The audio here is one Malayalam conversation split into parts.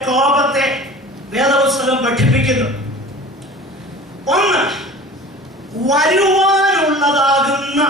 കോപത്തെ വേദപുസ്തകം പഠിപ്പിക്കുന്നു. ഒന്ന്, വരുവാനുള്ളതാകുന്ന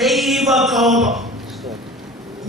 ദൈവകോപം,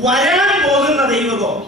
വരാൻ പോകുന്ന ദൈവകോപം.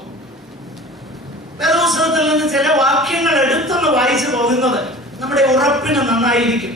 വേദപുസ്തകത്തിൽ നിന്ന് ചില വാക്യങ്ങൾ എടുത്തൊന്ന് വായിച്ചു പോകുന്നത് നമ്മുടെ ഉറപ്പിന് നന്നായിരിക്കും.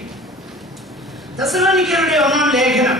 തെസ്സലോനിക്കരുടെ 1-ാം ലേഖനം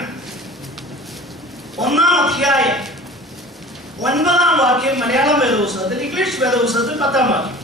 1-ാം അധ്യായം 9-ാം വാക്യം മലയാളം വേദപുസ്തകത്തിൽ, ഇംഗ്ലീഷ് വേദപുസ്തകത്തിൽ 10-ാം വാക്യം.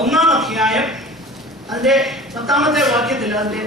1-ാം അധ്യായം അതിന്റെ 10-ാമത്തെ വാക്യത്തിൽ, അതിന്റെ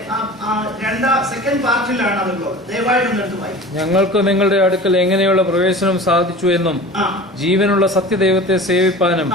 സെക്കൻഡ് പാർട്ടിലാണ് അതുള്ളത്. ദയവായിട്ടൊന്ന് എടുത്ത് വായിക്കും. ഞങ്ങൾക്ക് നിങ്ങളുടെ അടുക്കൽ എങ്ങനെയുള്ള പ്രവേശനം സാധിച്ചു എന്നും ജീവനുള്ള സത്യദൈവത്തെ സേവിപ്പാനും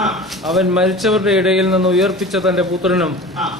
അവൻ മരിച്ചവരുടെ ഇടയിൽ നിന്ന് ഉയർപ്പിച്ച തന്റെ പുത്രനും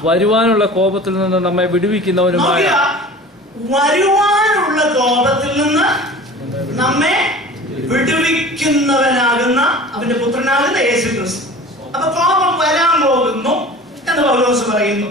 വരുവാനുള്ള കോപത്തിൽ നിന്ന് നമ്മെ വിടുവിക്കുന്നവനുമായ, വരുവാനുള്ള കോപത്തിൽ നിന്ന് നമ്മെ വിടുവിക്കുന്നവനാകുന്ന അവന്റെ പുത്രനാകുന്ന യേശുക്രിസ്തു. അപ്പൊ കോപം വരാൻ പോകുന്നു എന്ന് പൗലോസ് പറയുന്നു.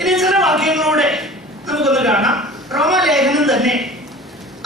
ഇനി ചില വാക്യങ്ങളൂടെ നമുക്കൊന്ന് കാണാം. റോമാലേഖനം തന്നെ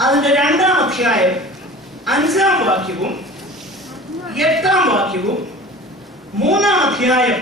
അതിന്റെ 2-ാം അധ്യായം 5-ാം വാക്യവും 8-ാം വാക്യവും 3-ാം അധ്യായം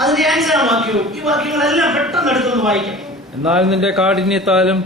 അതിന്റെ 5-ാം വാക്യവും, ഈ വാക്യങ്ങളെല്ലാം പെട്ടെന്ന് എടുത്തൊന്ന് വായിക്കാം. എന്നാൽ നിന്റെ കാഠിന്യത്താലും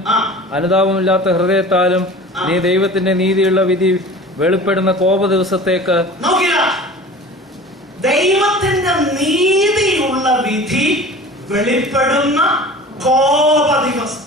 അനുതാപമില്ലാത്ത ഹൃദയത്താലും നീ ദൈവത്തിന്റെ നീതിയുള്ള വിധി വെളിപ്പെടുന്ന കോപ ദിവസത്തേക്ക് നോക്കുക. ദൈവത്തിന്റെ നീതിയുള്ള വിധി വെളിപ്പെടുന്ന കോപ ദിവസം,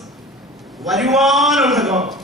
വരുവാനുള്ള കോപം.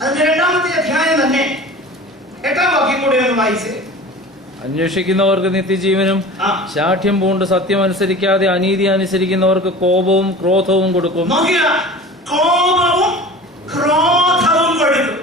അതിന്റെ 2-ാമത്തെ അധ്യായം തന്നെ 8-ാം വാക്യം കൂടെ ഒന്ന് വായിച്ചേ. അന്വേഷിക്കുന്നവർക്ക് നിത്യജീവനും ശാഠ്യം പൂണ്ട് സത്യം അനുസരിക്കാതെ അനീതി അനുസരിക്കുന്നവർക്ക് കോപവും ക്രോധവും കൊടുക്കും. നോക്കുക, കോപവും ക്രോധവും കൊടുക്കും.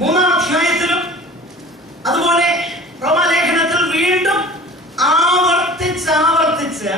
3-ാം അധ്യായത്തിലും അതുപോലെ റോമാലേഖനത്തിൽ വീണ്ടും ആവർത്തിച്ച്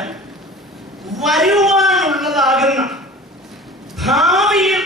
വരുവാനുള്ളതാകുന്ന, ഭാവിയിൽ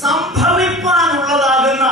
സംഭവിക്കാനുള്ളതാകുന്ന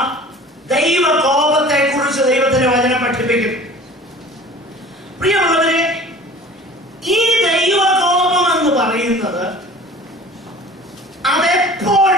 ദൈവകോപത്തെ കുറിച്ച് ദൈവത്തിന്റെ വചനം പഠിപ്പിക്കും. പ്രിയമുള്ളവരെ, ഈ ദൈവകോപം എന്ന് പറയുന്നത് അതെപ്പോൾ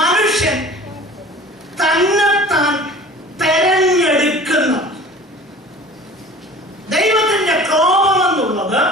മനുഷ്യൻ തന്നെത്താൻ തെരഞ്ഞെടുക്കുന്ന ദൈവത്തിന്റെ കോപം എന്നുള്ളത്,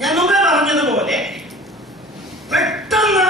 ഞാൻ മുമ്പേ പറഞ്ഞതുപോലെ, പെട്ടെന്ന്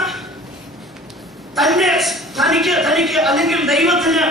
തനിക്ക് അല്ലെങ്കിൽ ദൈവത്തിന്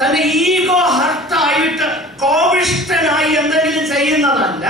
തന്റെ ഈഗോ ഹർട്ടായിട്ട് കോപിഷ്ഠനായി എന്തെങ്കിലും ചെയ്യുന്നതല്ല.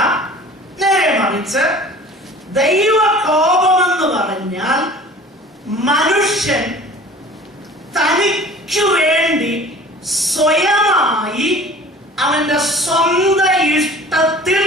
നേരെ മറിച്ച് ദൈവകോപമെന്ന് പറഞ്ഞാൽ മനുഷ്യൻ തനിക്കു വേണ്ടി സ്വയമായി അവന്റെ സ്വന്തം ഇഷ്ടത്തിൽ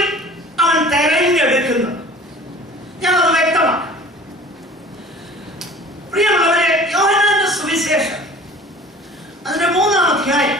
അവൻ തെരഞ്ഞെടുക്കുന്നത്. ഞാനത് വ്യക്തമാണ്. പ്രിയമുള്ളവരെ, യോഹന്നാന്റെ സുവിശേഷം അതിന്റെ 3-ാം അധ്യായം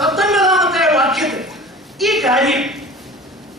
19-ാമത്തെ വാക്യത്തിൽ ഈ കാര്യം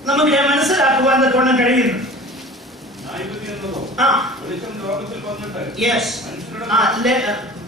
നമുക്ക് മനസ്സിലാക്കുവാൻ കൊണ്ട് കഴിയുന്നു.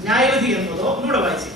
ന്യായവിധി എന്നതോ ഒന്നുകൂടെ വായിച്ചു.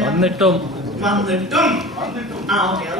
വന്നിട്ടും അത്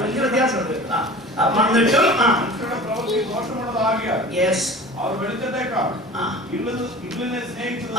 വലിയ വ്യത്യാസമുണ്ട്.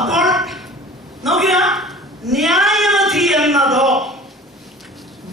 അപ്പോൾ നോക്കുക, ന്യായവിധി എന്നതോ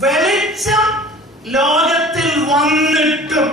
വെളിച്ചം ലോകത്തിൽ വന്നിട്ടും,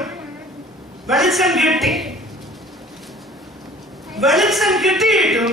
വെളിച്ചം കിട്ടിയിട്ടും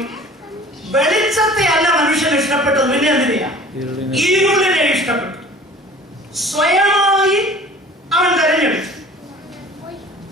വെളിച്ചത്തെ അല്ല മനുഷ്യൻ ഇഷ്ടപ്പെട്ടത്. പിന്നെ എന്തിനെയാ? ഇരുളിനെ ഇഷ്ടപ്പെട്ടു. സ്വയമായി അവൻ തെരഞ്ഞെടുത്തു.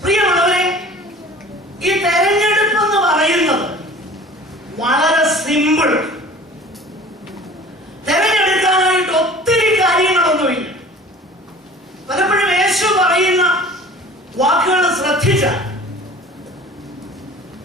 പ്രിയമുള്ളവരെ, ഈ തെരഞ്ഞെടുപ്പ് എന്ന് പറയുന്നത് വളരെ സിമ്പിൾ. തെരഞ്ഞെടുക്കാനായിട്ട് ഒത്തിരി കാര്യങ്ങളൊന്നുമില്ല. പലപ്പോഴും യേശു പറയുന്ന വാക്കുകൾ ശ്രദ്ധിച്ചാൽ,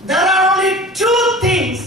there are only 2 things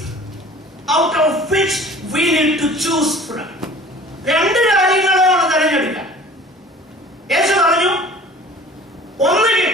out of which we need to choose from. 2 കാര്യങ്ങളാണ് തെരഞ്ഞെടുക്കാൻ. യേശു പറഞ്ഞു, ഒന്നുകിൽ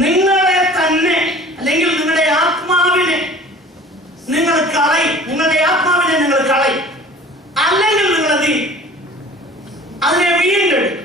നിങ്ങളെ തന്നെ അല്ലെങ്കിൽ നിങ്ങളുടെ ആത്മാവിനെ നിങ്ങൾ കളയും, അല്ലെങ്കിൽ നിങ്ങൾ എന്ത് ചെയ്യും? അതിനെ വീണ്ടെടുക്കും.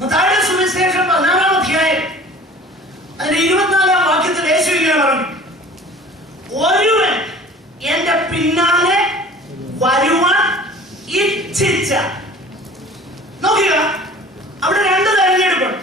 മത്തായിയുടെ സുവിശേഷം 16-ാം അധ്യായം അതിന്റെ 24-ാം പിന്നാലെ വരുവാൻ ഇച്ഛിച്ച. നോക്കുക, അവിടെ രണ്ട് തെരഞ്ഞെടുപ്പുണ്ട്.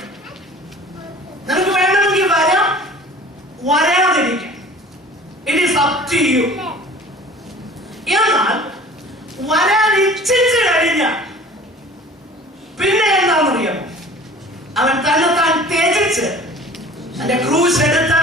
നിനക്ക് വേണമെങ്കിൽ വരാം, വരാതിരിക്കാം. It is up to you. എന്നാൽ വരാൻ ഇച്ഛിച്ചു കഴിഞ്ഞാൽ പിന്നെ എന്താണെന്നറിയാമോ? അവൻ തന്നെ താൻ ത്യജിച്ച് തന്റെ ക്രൂശ് എടുത്ത്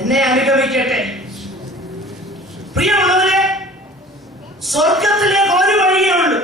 എന്നെ അനുഗമിക്കട്ടെ. പ്രിയമുള്ളവരെ, സ്വർഗത്തിലേക്ക് ഒരു വഴിയേ ഉള്ളൂ.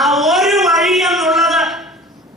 ആ ഒരു വഴി എന്നുള്ളത്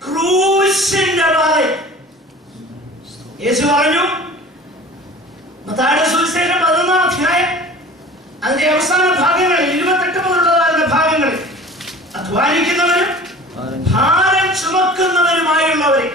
ക്രൂശിന്റെ പാത. യേശു പറഞ്ഞു, മത്തായിയുടെ സുവിശേഷം 11-ാം അധ്യായം അതിന്റെ അവസാന ഭാഗങ്ങളിൽ 28 മുതലുള്ളതായിരുന്ന ഭാഗങ്ങളിൽ, അധ്വാനിക്കുന്നവരും ഭാരം ചുമക്കുന്നവരുമായുള്ളവരെ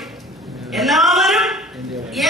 എല്ലാവരും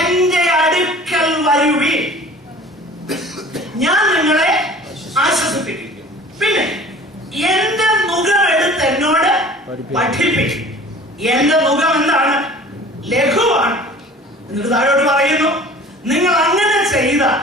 എന്റെ അടുക്കൽ വരുവീൻ, ഞാൻ നിങ്ങളെ ആശ്വസിപ്പിക്കും. പിന്നെ എന്റെ നുകം എടുത്ത് എന്നോട് പഠിപ്പിക്കും. എന്റെ നുകം എന്താണ്? ലഘുവാണ്. എന്നിട്ട് താഴോട്ട് പറയുന്നു, നിങ്ങൾ അങ്ങനെ ചെയ്താൽ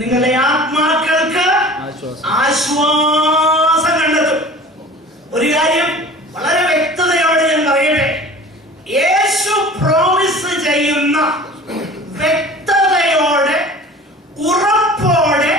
നിങ്ങളുടെ ആത്മാക്കൾക്ക് ആശ്വാസം കണ്ടെത്തും. ഒരു കാര്യം വളരെ വ്യക്തതയോടെ ഞാൻ പറയട്ടെ, യേശു പ്രോമിസ് ചെയ്യുന്ന വ്യക്തതയോടെ ഉറപ്പോടെ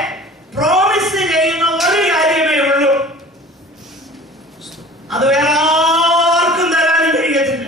പ്രോമിസ് ചെയ്യുന്ന ഒരു കാര്യമേ ഉള്ളൂ. അത് വേറെ ആർക്കും തരാനും കഴിയത്തില്ല.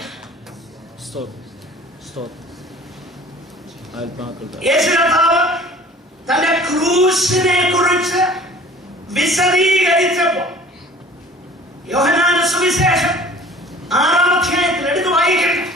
യേശു കർത്താവ് തന്റെ ക്രൂശിനെ കുറിച്ച് വിശദീകരിച്ചപ്പോൾ യോഹന്നാന്റെ സുവിശേഷം 6-ാം അധ്യായത്തിൽ എടുത്ത് വായിക്കണം.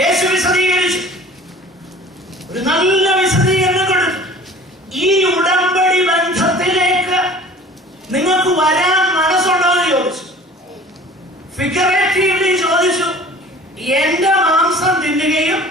യേശു വിശദീകരിച്ചു, ഒരു നല്ല വിശദീകരണം കൊടുത്തു. ഈ ഉടമ്പടി ബന്ധത്തിലേക്ക് നിങ്ങൾക്ക് വരാൻ മനസ്സുണ്ടോ എന്ന് ചോദിച്ചു. ഫിഗറേറ്റീവ്ലി ചോദിച്ചു, എന്റെ മാംസം തിന്നുകയും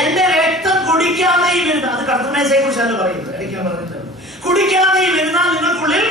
എന്റെ രക്തം കുടിക്കാതെയും ഇരുന്ന, അത് കർത്തമേശയെ കുറിച്ചല്ല പറയുന്നത്, ഇടയ്ക്കാൻ പറഞ്ഞിട്ട്, കുടിക്കാതെയും ഇരുന്നാൽ നിങ്ങൾക്കുള്ളിൽ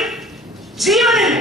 ജീവനില്ല.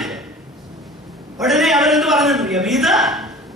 ഉടനെ അവരെന്ത് പറഞ്ഞറിയാം? ഇത്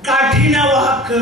കഠിന വാക്ക്.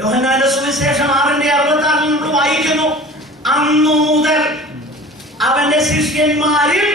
യോഹന്നാന്റെ സുവിശേഷം 6:66 നമ്മൾ വായിക്കുന്നു, അന്നു മുതൽ അവന്റെ ശിഷ്യന്മാരിൽ,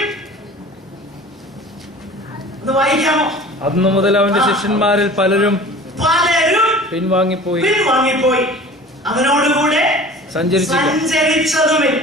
ഒന്ന് വായിക്കാമോ? അന്നു മുതൽ അവന്റെ ശിഷ്യന്മാരിൽ പലരും പിൻവാങ്ങിപ്പോയി, അവനോടുകൂടെ സഞ്ചരിച്ചതുമില്ല.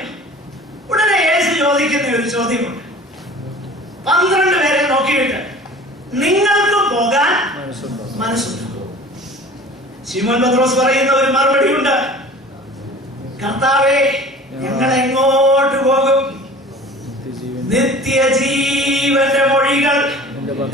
ഉടനെ യേശു ചോദിക്കുന്ന ഒരു ചോദ്യമുണ്ട്. 12 പേരെ നോക്കിയിട്ട് നിങ്ങൾക്ക് പോകാൻ മനസ്സുണ്ടോ? ശിമോൻ പത്രോസ് പറയുന്ന ഒരു മറുപടി ഉണ്ട്, കർത്താവേ, ഞങ്ങൾ എങ്ങോട്ട് പോകും? നിത്യജീവന്റെ മൊഴികൾ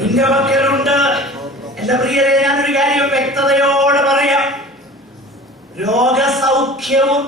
നിന്റെ പക്കലുണ്ട്. എന്റെ പ്രിയരെ, ഞാനൊരു കാര്യം വ്യക്തതയോടെ പറയാം. രോഗസൗഖ്യവും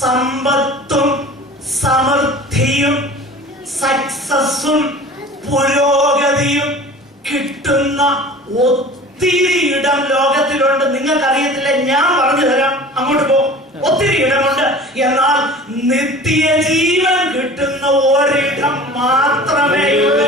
സമ്പത്തും സമൃദ്ധിയും സക്സസും പുരോഗതിയും കിട്ടുന്ന ഒത്തിരി ഇടം ലോകത്തിലുണ്ട്. നിങ്ങൾക്കറിയത്തില്ല, ഞാൻ പറഞ്ഞു തരാം. അങ്ങോട്ട് പോ, ഒത്തിരി ഇടമുണ്ട്. എന്നാൽ നിത്യജീവൻ കിട്ടുന്ന ഒരിടം മാത്രമേ ഉള്ളൂ.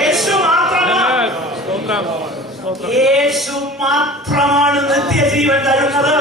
യേശു മാത്രമാണ്. യേശു മാത്രമാണ് നിത്യജീവൻ തരുന്നത്.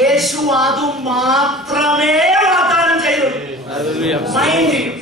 യേശു അത് മാത്രമേ വാഗ്ദാനം ചെയ്തു. Mind you,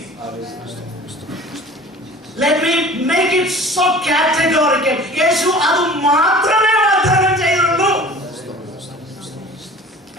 let me make it so categorical. യേശു അത് മാത്രമേ വാഗ്ദാനം ചെയ്തുള്ളൂ.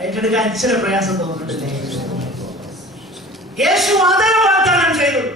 ഏറ്റെടുക്കാൻ ഇച്ചിരി പ്രയാസം തോന്നുന്നുണ്ടല്ലേ? യേശു അതേ വാഗ്ദാനം ചെയ്തുള്ളൂ.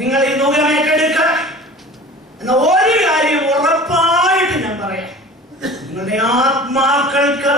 നിങ്ങൾ ഈ നുകം ഏറ്റെടുക്ക എന്ന ഒരു കാര്യം ഉറപ്പായിട്ട് ഞാൻ പറയാം, നിങ്ങളുടെ ആത്മാക്കൾക്ക്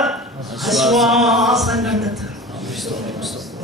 ആശ്വാസം കണ്ടെത്തുക.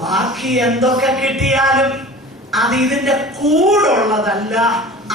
ബാക്കി എന്തൊക്കെ കിട്ടിയാലും അത് ഇതിന്റെ കൂടുള്ളതല്ല,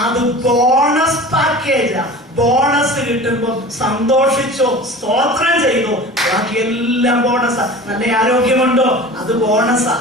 അത് ബോണസ് പാക്കേജാ. ബോണസ് കിട്ടുമ്പോ സന്തോഷിച്ചോ, സ്തോത്രം ചെയ്തോ, ബാക്കിയെല്ലാം ബോണസാ. നല്ല ആരോഗ്യമുണ്ടോ, അത് ബോണസാ.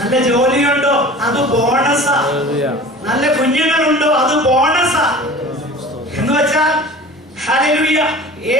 നല്ല ജോലിയുണ്ടോ, അത് ബോണസാ. നല്ല കുഞ്ഞുങ്ങളുണ്ടോ, അത് ബോണസാ. എന്ന് വെച്ചാൽ ഹല്ലേലൂയ,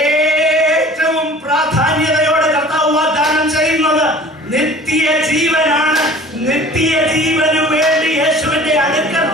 ഏറ്റവും പ്രാധാന്യതയോടെ കർത്താവ് വാഗ്ദാനം ചെയ്യുന്നത് നിത്യജീവനാണ്. നിത്യജീവനു വേണ്ടി യേശുവിന്റെ അടുക്കൽ